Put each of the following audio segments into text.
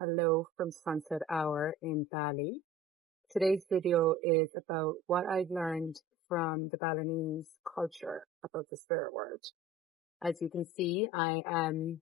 Hello from Sunset Hour in Bali. Today's video is about what I've learned from the Balinese culture about the spirit world. As you can see, I am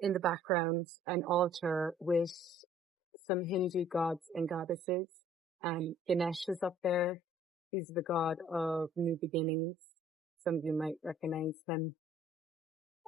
in the background an altar with some Hindu gods and goddesses. Ganesh is up there. He's the god of new beginnings. Some of you might recognize him.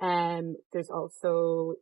And there's also,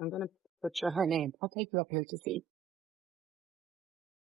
I'm going to butcher her name. I'll take you up here to see.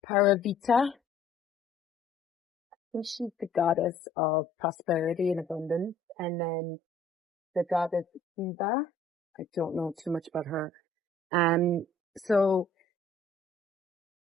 Paravita. I think she's the goddess of prosperity and abundance. And then the goddess Shiva. I don't know too much about her. So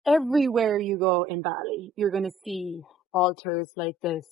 everywhere you go in Bali, you're going to see altars like this.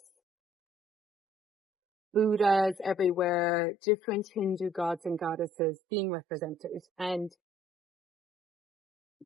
Buddhas everywhere, different Hindu gods and goddesses being represented. And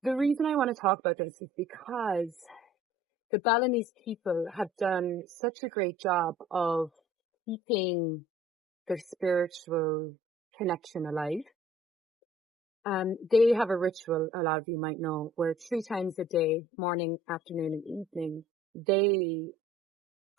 the reason I want to talk about this is because the Balinese people have done such a great job of keeping their spiritual connection alive. They have a ritual, a lot of you might know, where 3 times a day, morning, afternoon, and evening, they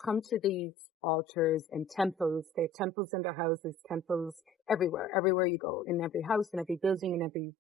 come to these altars and temples. They have temples in their houses, temples everywhere you go, in every house, in every building, in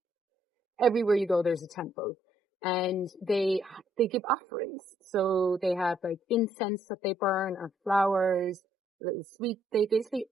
everywhere you go, there's a temple. And they give offerings. So they have like incense that they burn or flowers, little sweet. They basically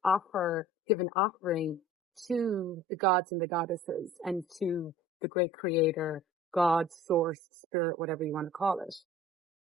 give an offering to the gods and the goddesses and to the great creator, God, source, spirit, whatever you want to call it.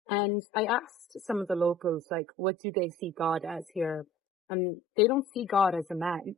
And I asked some of the locals, like, what do they see God as here? And they don't see God as a man.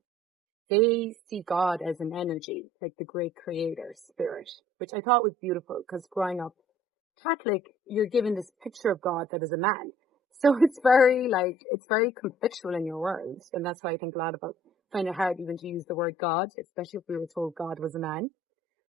They see God as an energy, like the great creator spirit, which I thought was beautiful because growing up Catholic, you're given this picture of God that is a man. So it's very conflictual in your world. And that's why I think a lot about find it hard even to use the word God, especially if we were told God was a man.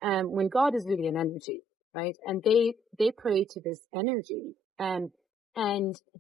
When God is really an energy, right? And they pray to this energy, and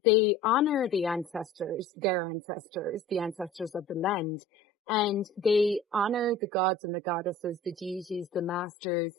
they honor the ancestors, the ancestors of the land, and they honor the gods and the goddesses, the deities, the masters,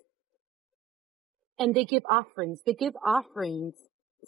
and they give offerings.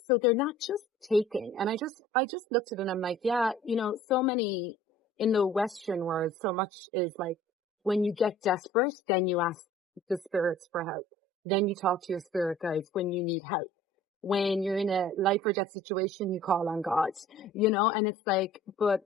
So they're not just taking. And I just looked at it and I'm like, yeah, so many in the Western world, so much is like, when you get desperate, then you ask the spirits for help. Then you talk to your spirit guides when you need help. When you're in a life or death situation, you call on God, and it's like, but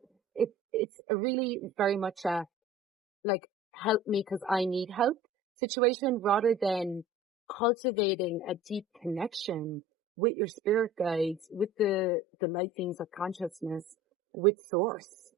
it's a really very much a, like, help me because I need help situation, rather than cultivating a deep connection with your spirit guides, with the light beings of consciousness, with source,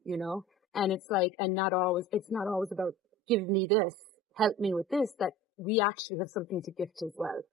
and it's like, it's not always about give me this, help me with this, that we actually have something to gift as well.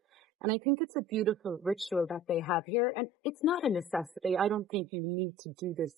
And I think it's a beautiful ritual that they have here. And it's not a necessity. I don't think you need to do this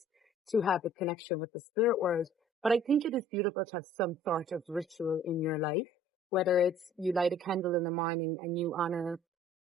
to have a connection with the spirit world. But I think it is beautiful to have some sort of ritual in your life, whether it's you light a candle in the morning and you honor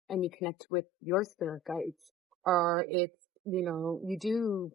and you connect with your spirit guides, or it's, you do,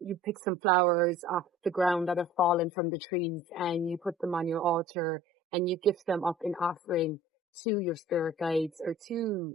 you pick some flowers off the ground that have fallen from the trees and you put them on your altar and you gift them up in offering to your spirit guides or to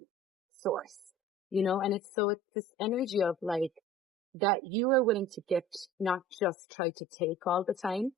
source, and it's this energy of like that you are willing to gift, not just try to take all the time,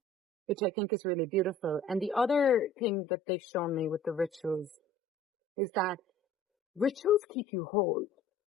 which I think is really beautiful. And the other thing that they've shown me with the rituals is that rituals keep you whole.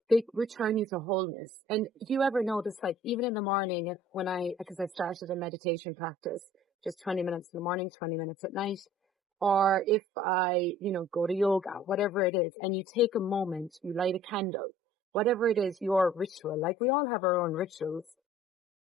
They return you to wholeness. And do you ever notice, like, even in the morning, because I started a meditation practice, just 20 minutes in the morning, 20 minutes at night, or if I, go to yoga, whatever it is, and you take a moment, you light a candle, whatever it is, your ritual, like we all have our own rituals,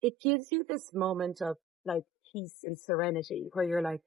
it gives you this moment of like peace and serenity where you're like,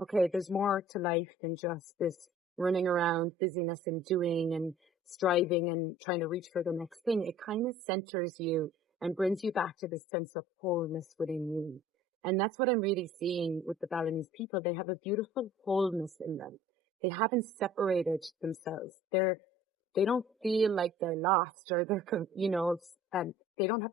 okay, there's more to life than just this running around, busyness and doing and striving and trying to reach for the next thing. It kind of centers you and brings you back to this sense of wholeness within you. And that's what I'm really seeing with the Balinese people. They have a beautiful wholeness in them. They haven't separated themselves. They don't feel like they're lost or they don't have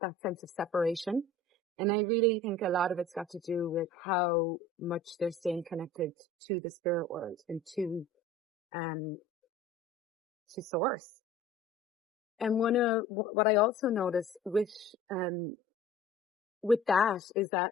that sense of separation. And I really think a lot of it's got to do with how much they're staying connected to the spirit world and um, to source. And what I also notice with that is that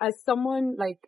as someone like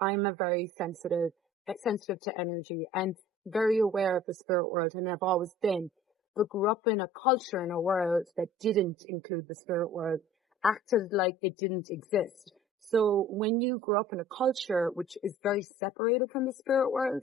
I'm a very sensitive to energy and very aware of the spirit world, and I've always been, but grew up in a culture in a world that didn't include the spirit world, acted like it didn't exist. So when you grow up in a culture which is very separated from the spirit world,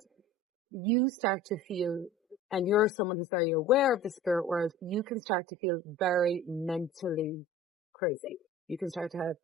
you start to feel, and you're someone who's very aware of the spirit world, you can start to feel very mentally crazy. You can start to have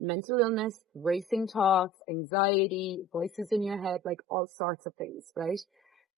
mental illness, racing thoughts, anxiety, voices in your head, like all sorts of things, right?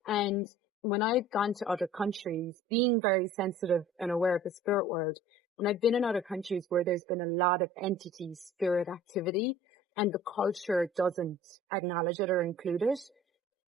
And when I've gone to other countries, being very sensitive and aware of the spirit world, when I've been in other countries where there's been a lot of entity spirit activity and the culture doesn't acknowledge it or include it,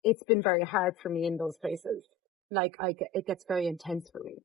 it's been very hard for me in those places. Like it gets very intense for me.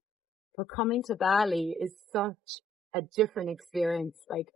But coming to Bali is such a different experience. Like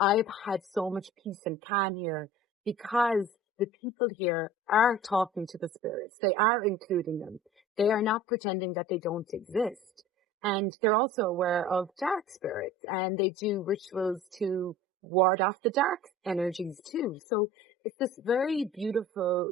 I've had so much peace and calm here because the people here are talking to the spirits. They are including them. They are not pretending that they don't exist. And they're also aware of dark spirits, and they do rituals to ward off the dark energies too. So it's this very beautiful,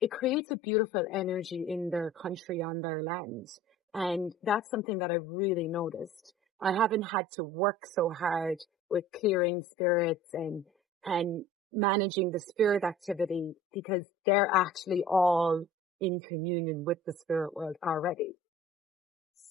it creates a beautiful energy in their country, on their land. And that's something that I've really noticed. I haven't had to work so hard with clearing spirits and managing the spirit activity because they're actually all in communion with the spirit world already.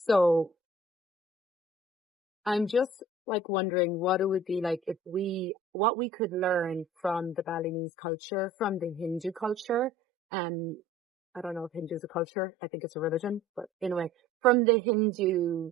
So I'm just like wondering what it would be like if what we could learn from the Balinese culture, from the Hindu culture. I don't know if Hindu is a culture. I think it's a religion, but anyway, from the Hindu,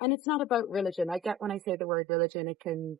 and it's not about religion. I get when I say the word religion, it can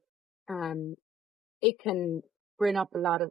bring up a lot of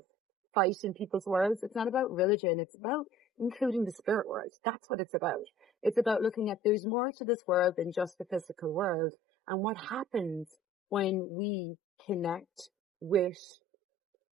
fight in people's worlds. It's not about religion. It's about including the spirit world. That's what it's about. It's about looking at there's more to this world than just the physical world, and what happens when we connect with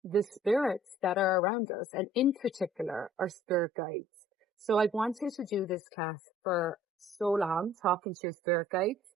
the spirits that are around us, and in particular, our spirit guides. So I've wanted to do this class for so long, talking to your spirit guides.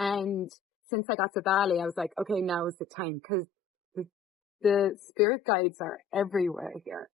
And since I got to Bali, I was like, okay, now is the time, because the spirit guides are everywhere here.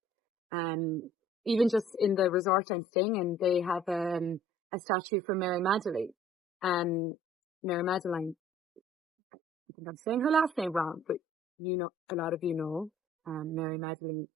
And even just in the resort I'm staying in, they have a statue for Mary Magdalene. Mary Magdalene, I think I'm saying her last name wrong, but you know, a lot of you know Mary Magdalene.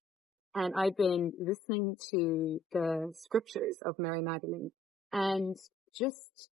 And I've been listening to the scriptures of Mary Magdalene, and just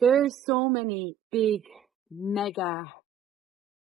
there's so many big, mega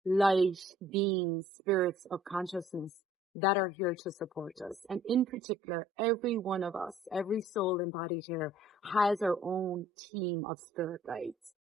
light beings, spirits of consciousness that are here to support us. And in particular, every one of us, every soul embodied here has our own team of spirit guides.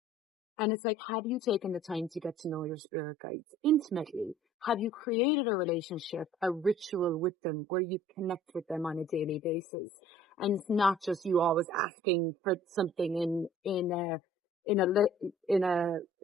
And it's like, have you taken the time to get to know your spirit guides intimately? Have you created a relationship, a ritual with them where you connect with them on a daily basis? And it's not just you always asking for something in a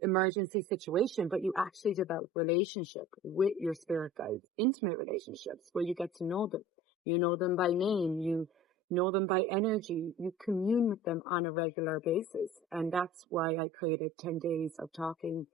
emergency situation, but you actually develop relationship with your spirit guides, intimate relationships where you get to know them. You know them by name. You know them by energy. You commune with them on a regular basis. And that's why I created 10 days of talking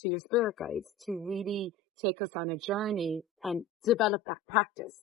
to your spirit guides, to really take us on a journey and develop that practice,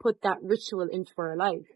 put that ritual into our life.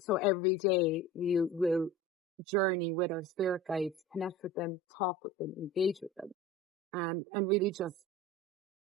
So every day you will journey with our spirit guides, connect with them, talk with them, engage with them, and really just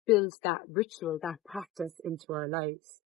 build that ritual, that practice into our lives.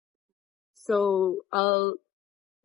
So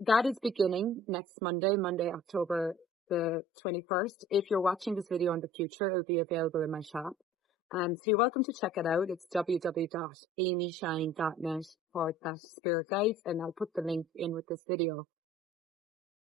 that is beginning next Monday, October the 21st. If you're watching this video in the future, it'll be available in my shop. So you're welcome to check it out. It's www.amyshine.net/spirit guides, and I'll put the link in with this video.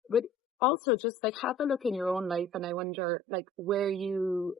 But also just like have a look in your own life, and I wonder like where you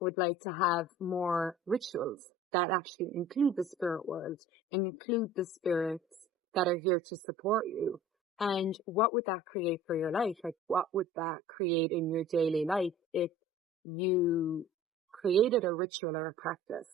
would like to have more rituals that actually include the spirit world and include the spirits that are here to support you. And what would that create for your life? Like what would that create in your daily life if you created a ritual or a practice.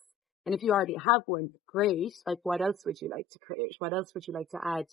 And if you already have one, great. Like, what else would you like to create? What else would you like to add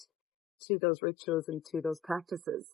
to those rituals and to those practices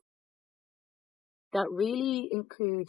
that really include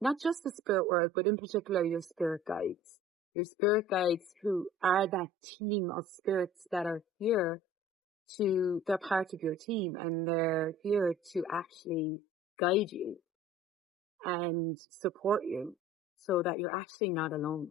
not just the spirit world, but in particular your spirit guides? Your spirit guides, who are that team of spirits that are here they're part of your team, and they're here to actually guide you and support you so that you're actually not alone.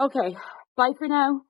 Okay, bye for now.